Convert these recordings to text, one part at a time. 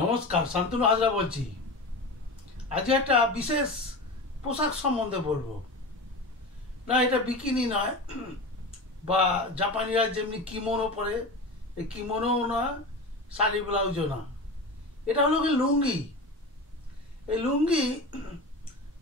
নমস্কার, শান্তনু হাজরা বলছি। আজকে একটা বিশেষ পোশাক সম্বন্ধে বলবো। না, এটা বিকিনি নয়, বা জাপানিরা যেমনি কিমোনো পরে, এই কিমোনোও না, শাড়ি ব্লাউজও না। এটা হলো কি লুঙ্গি। এই লুঙ্গি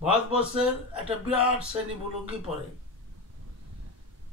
ভারতবর্ষের একটা বিরাট শ্রেণী লুঙ্গি পরে।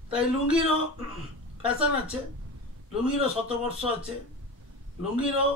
তাই লুঙ্গিরও ফ্যাশন আছে, লুঙ্গিরও শতবর্ষ আছে, লুঙ্গিরও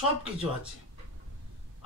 সব কিছু আছে।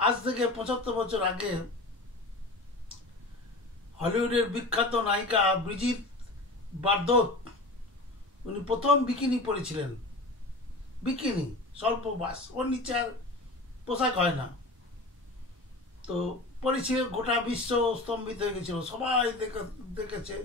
আজ থেকে ৭৫ বছর আগে হলিউডের বিখ্যাত নায়িকা ব্রিজিত বারদোত উনি প্রথম বিকিনি পরেছিলেন। বিকিনি স্বল্প বাস, ওর নিচে আর পোশাক হয় না। তো পরেছিল, গোটা বিশ্ব স্তম্ভিত হয়ে গেছিল। সবাই দেখেছে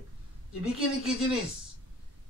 যে বিকিনি কি জিনিস।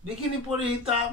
বিকিনি পরিহিতাম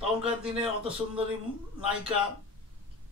তখনকার দিনে অত সুন্দরী নায়িকা,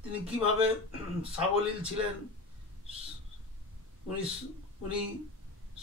তিনি কিভাবে সাবলীল ছিলেন, উনি উনি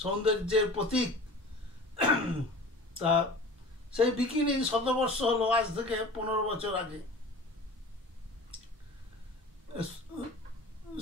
সৌন্দর্যের প্রতীক। তা সেই বিকিনি শতবর্ষ হলো আজ থেকে ১৫ বছর আগে।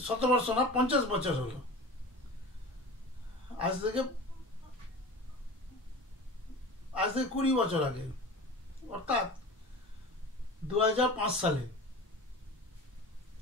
শতবর্ষ না, ৫০ বছর হলো আজ থেকে ২০ বছর আগে, অর্থাৎ ২০০৫ সালে।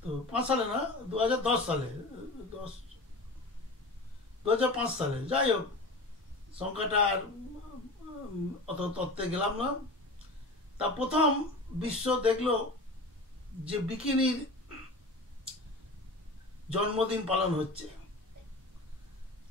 তো ৫ সালে না, ২০১০ সালে, ২০০৫ সালে, যাই হোক, সংখ্যাটা আর অত তত্ত্বে গেলাম না। তা প্রথম বিশ্ব দেখলো যে বিকিনির জন্মদিন পালন হচ্ছে।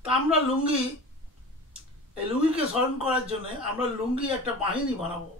তা আমরা লুঙ্গি, এই লুঙ্গিকে স্মরণ করার জন্য আমরা লুঙ্গি একটা বাহিনী বানাবো।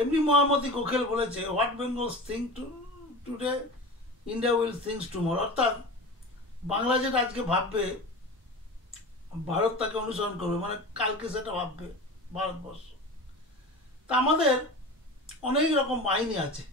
এমনি মহামতি গোখেল বলেছে, what Bengal's think today India will thinks tomorrow. অর্থাৎ বাংলা যেটা আজকে ভাববে, ভারত তাকে অনুসরণ করবে, মানে কালকে সেটা ভাববে ভারতবর্ষ। তা আমাদের অনেক রকম বাহিনী আছে,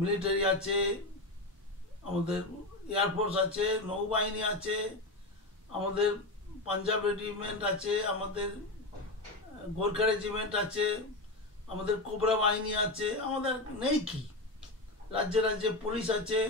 মিলিটারি আছে, আমাদের এয়ারফোর্স আছে, নৌবাহিনী আছে, আমাদের পাঞ্জাব রেজিমেন্ট আছে, আমাদের গোর্খা রেজিমেন্ট আছে, আমাদের কোবরা বাহিনী আছে, আমাদের নেই কি, রাজ্যে রাজ্যে পুলিশ আছে।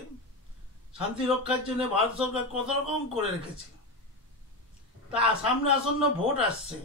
শান্তি রক্ষার জন্য ভারত সরকার কত রকম করে রেখেছে। তা সামনে আসন্ন ভোট আসছে,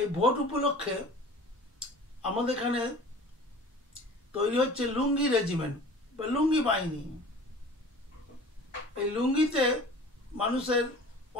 এই ভোট উপলক্ষে আমাদের এখানে তৈরি হচ্ছে লুঙ্গি রেজিমেন্ট বা লুঙ্গি বাহিনী। এই লুঙ্গিতে মানুষের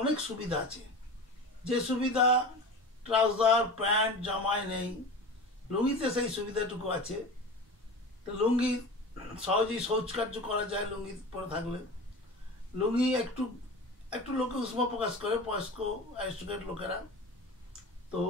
অনেক সুবিধা আছে, যে সুবিধা ট্রাউজার প্যান্ট জামায় নেই, লুঙ্গিতে সেই সুবিধাটুকু আছে। তো লুঙ্গি সহজেই শৌচকার্য করা যায় লুঙ্গি পরে থাকলে। লুঙ্গি একটু একটু লোকে উষ্ম প্রকাশ করে, বয়স্ক অ্যারিস্টোক্রেট লোকেরা। তো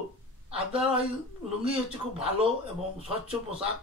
আদারওয়াইজ লুঙ্গি হচ্ছে খুব ভালো এবং স্বচ্ছ পোশাক।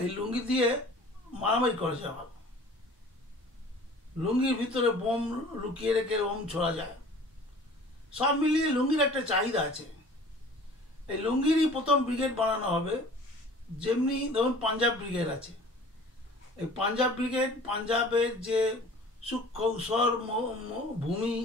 এই লুঙ্গি দিয়ে মারামারি করা যায় ভালো। লুঙ্গির ভিতরে বোম লুকিয়ে রেখে বোম ছোড়া যায়। সব মিলিয়ে লুঙ্গির একটা চাহিদা আছে। এই লুঙ্গিরই প্রথম ব্রিগেড বানানো হবে। যেমনি ধরুন পাঞ্জাব ব্রিগেড আছে, এই পাঞ্জাব ব্রিগেড, পাঞ্জাবের যে সূক্ষ্ম ঊষর ভূমি,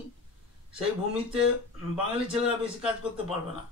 সেই ভূমিতে বাঙালি ছেলেরা বেশি কাজ করতে পারবে না,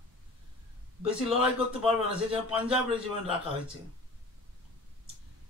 বেশি লড়াই করতে পারবে না, সেই জন্য পাঞ্জাব রেজিমেন্ট রাখা হয়েছে।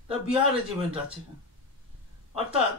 তা বিহার রেজিমেন্ট আছে। অর্থাৎ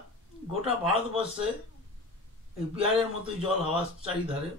গোটা ভারতবর্ষে এই বিহারের মতোই জল হাওয়া চারিধারে।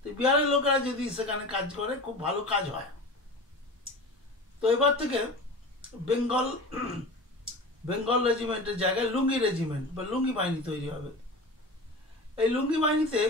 তো বিহারের লোকেরা যদি সেখানে কাজ করে, খুব ভালো কাজ হয়। তো এবার থেকে বেঙ্গল রেজিমেন্টের জায়গায় লুঙ্গি রেজিমেন্ট বা লুঙ্গি বাহিনী তৈরি হবে। এই লুঙ্গি বাহিনীতে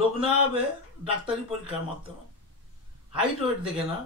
লোক নেওয়া হবে ডাক্তারি পরীক্ষার মাধ্যমে। হাইট ওয়েট দেখে না,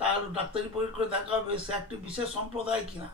তার ডাক্তারি পরীক্ষা দেখা হবে সে একটি বিশেষ সম্প্রদায় কিনা,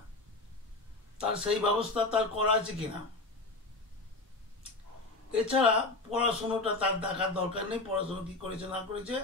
তার সেই ব্যবস্থা তার করা আছে কিনা। এছাড়া পড়াশুনোটা তার দেখার দরকার নেই, পড়াশুনো কি করেছে না করেছে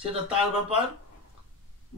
সেটা তার ব্যাপার।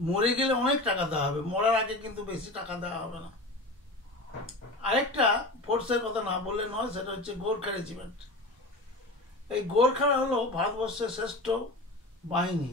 মরে গেলে অনেক টাকা দেওয়া হবে, মরার আগে কিন্তু বেশি টাকা দেওয়া হবে না। আরেকটা ফোর্সের কথা না বললে নয়, সেটা হচ্ছে গোর্খা রেজিমেন্ট। এই গোর্খারা হলো ভারতবর্ষের শ্রেষ্ঠ বাহিনী।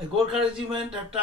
এই গোর্খা রেজিমেন্ট একটা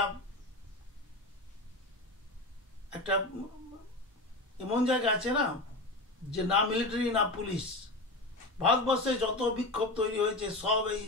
একটা এমন জায়গা আছে না, যে না মিলিটারি না পুলিশ। ভারতবর্ষে যত বিক্ষোভ তৈরি হয়েছে সব এই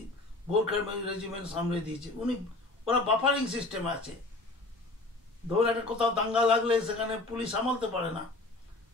গোর্খা রেজিমেন্ট সামলে দিয়েছে। ওরা বাফারিং সিস্টেমে আছে। ধরুন একটা কোথাও দাঙ্গা লাগলে সেখানে পুলিশ সামালতে পারে না,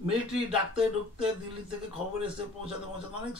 মিলিটারি ডাকতে ঢুকতে দিল্লি থেকে খবর এসে পৌঁছাতে পৌঁছাতে অনেক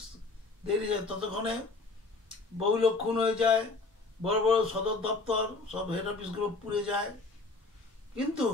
দেরি যায়, ততক্ষণে বহু লোক খুন হয়ে যায়, বড় বড় সদর দপ্তর সব হেড অফিসগুলো পুড়ে যায়। কিন্তু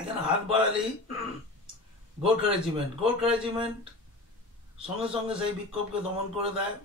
এখানে হাত বাড়ালেই গোর্খা রেজিমেন্ট সঙ্গে সঙ্গে সেই বিক্ষোভকে দমন করে দেয়।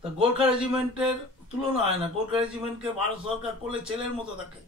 তা গোর্খা রেজিমেন্টের তুলনা হয় না, গোর্খা রেজিমেন্টকে ভারত সরকার করলে ছেলের মতো থাকে।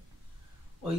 ওই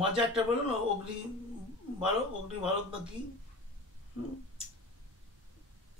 মাঝে একটা বেরোলো অগ্নি ভারত না কি,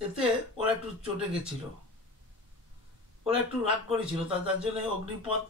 এতে ওরা একটু চটে গেছিল, ওরা একটু রাগ করেছিল, তার জন্য অগ্নিপথ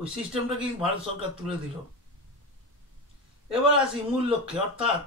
ওই সিস্টেমটাকেই ভারত সরকার তুলে দিল। এবার আসি মূল লক্ষ্যে, অর্থাৎ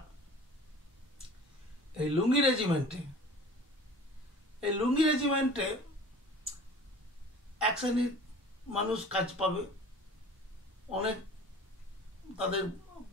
এই লুঙ্গি রেজিমেন্টে এক শ্রেণীর মানুষ কাজ পাবে, অনেক তাদের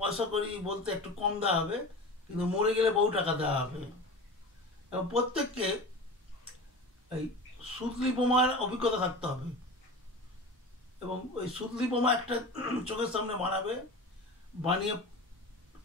পয়সা করি বলতে একটু কম দেওয়া হবে, কিন্তু মরে গেলে বহু টাকা দেওয়া হবে। এবং প্রত্যেককে এই সুতলি বোমার অভিজ্ঞতা থাকতে হবে, এবং ওই সুতলি বোমা একটা চোখের সামনে বানিয়ে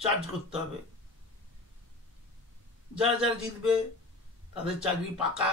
চার্জ করতে হবে। যারা জিতবে তাদের চাকরি পাকা।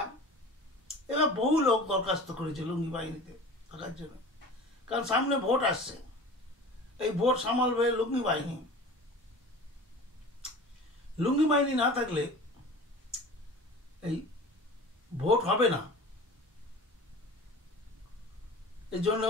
এবার বহু লোক দরখাস্ত করেছে লুঙ্গি বাহিনীতে থাকার জন্য, কারণ সামনে ভোট আসছে, এই ভোট সামালবে লুঙ্গি বাহিনী না থাকলে এই ভোট হবে না। এই জন্য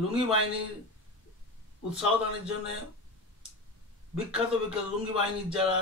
লুঙ্গি বাহিনীর উৎসাহ দানের জন্য বিখ্যাত লুঙ্গি বাহিনীর যারা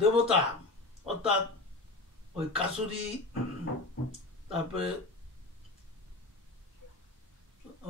দেবতা, অর্থাৎ ওই কাসুরি, তারপরে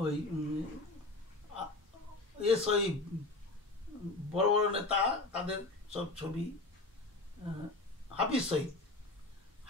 ওই ওই বড় বড় নেতা, তাদের সব ছবি,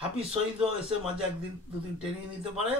হাফিজ শহীদও এসে মাঝে একদিন দুদিন ট্রেনিং নিতে পারে,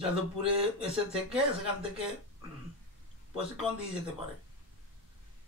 যাদবপুরে এসে থেকে সেখান থেকে প্রশিক্ষণ দিয়ে যেতে পারে,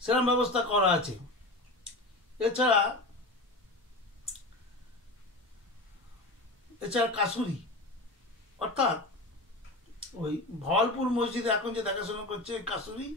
সেরকম ব্যবস্থা করা আছে। এছাড়া কাসুরি, অর্থাৎ ওই ভওয়ালপুর মসজিদে এখন যে দেখাশোনা করছে কাসুরি,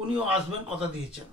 উনিও আসবেন, কথা দিয়েছেন।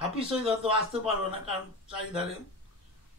হাফিজ শহীদ হয়তো আসতে পারবে না, কারণ চারিধারে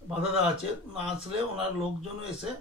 বাধা দেওয়া আছে, না আসলে ওনার লোকজনও এসে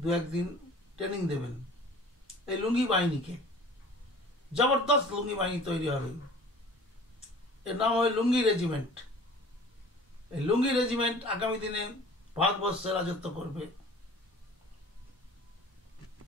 দু একদিন ট্রেনিং দেবেন। এই লুঙ্গি বাহিনীকে জবরদস্ত লুঙ্গি বাহিনী তৈরি হবে, এর নাম হয় লুঙ্গি রেজিমেন্ট। এই লুঙ্গি রেজিমেন্ট আগামী দিনে ভারতবর্ষে রাজত্ব করবে।